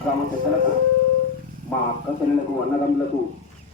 గ్రామ పెద్దలకు, మా అక్క చెల్లెలకు, అన్నదమ్ములకు,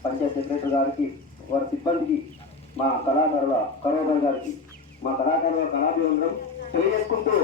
పంచాయత్ సెక్రటరీ గారికి, వారి సిబ్బందికి, మా కళాకారుల కరోగర్ గారికి, మా కళాకారుల కళాభివందనం తెలియజేసుకుంటూ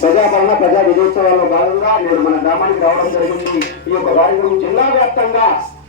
ప్రజాపాలన ప్రజా విజయోత్సవాల్లో భాగంగా నేను మన గ్రామానికి రావడం జరిగింది. ఈ యొక్క కార్యక్రమం జిల్లా వ్యాప్తంగా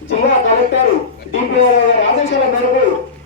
జిల్లా కలెక్టర్ డిపిఓ గారి ఆదేశాల మేరకు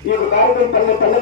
ఈ యొక్క కార్యక్రమం పల్లె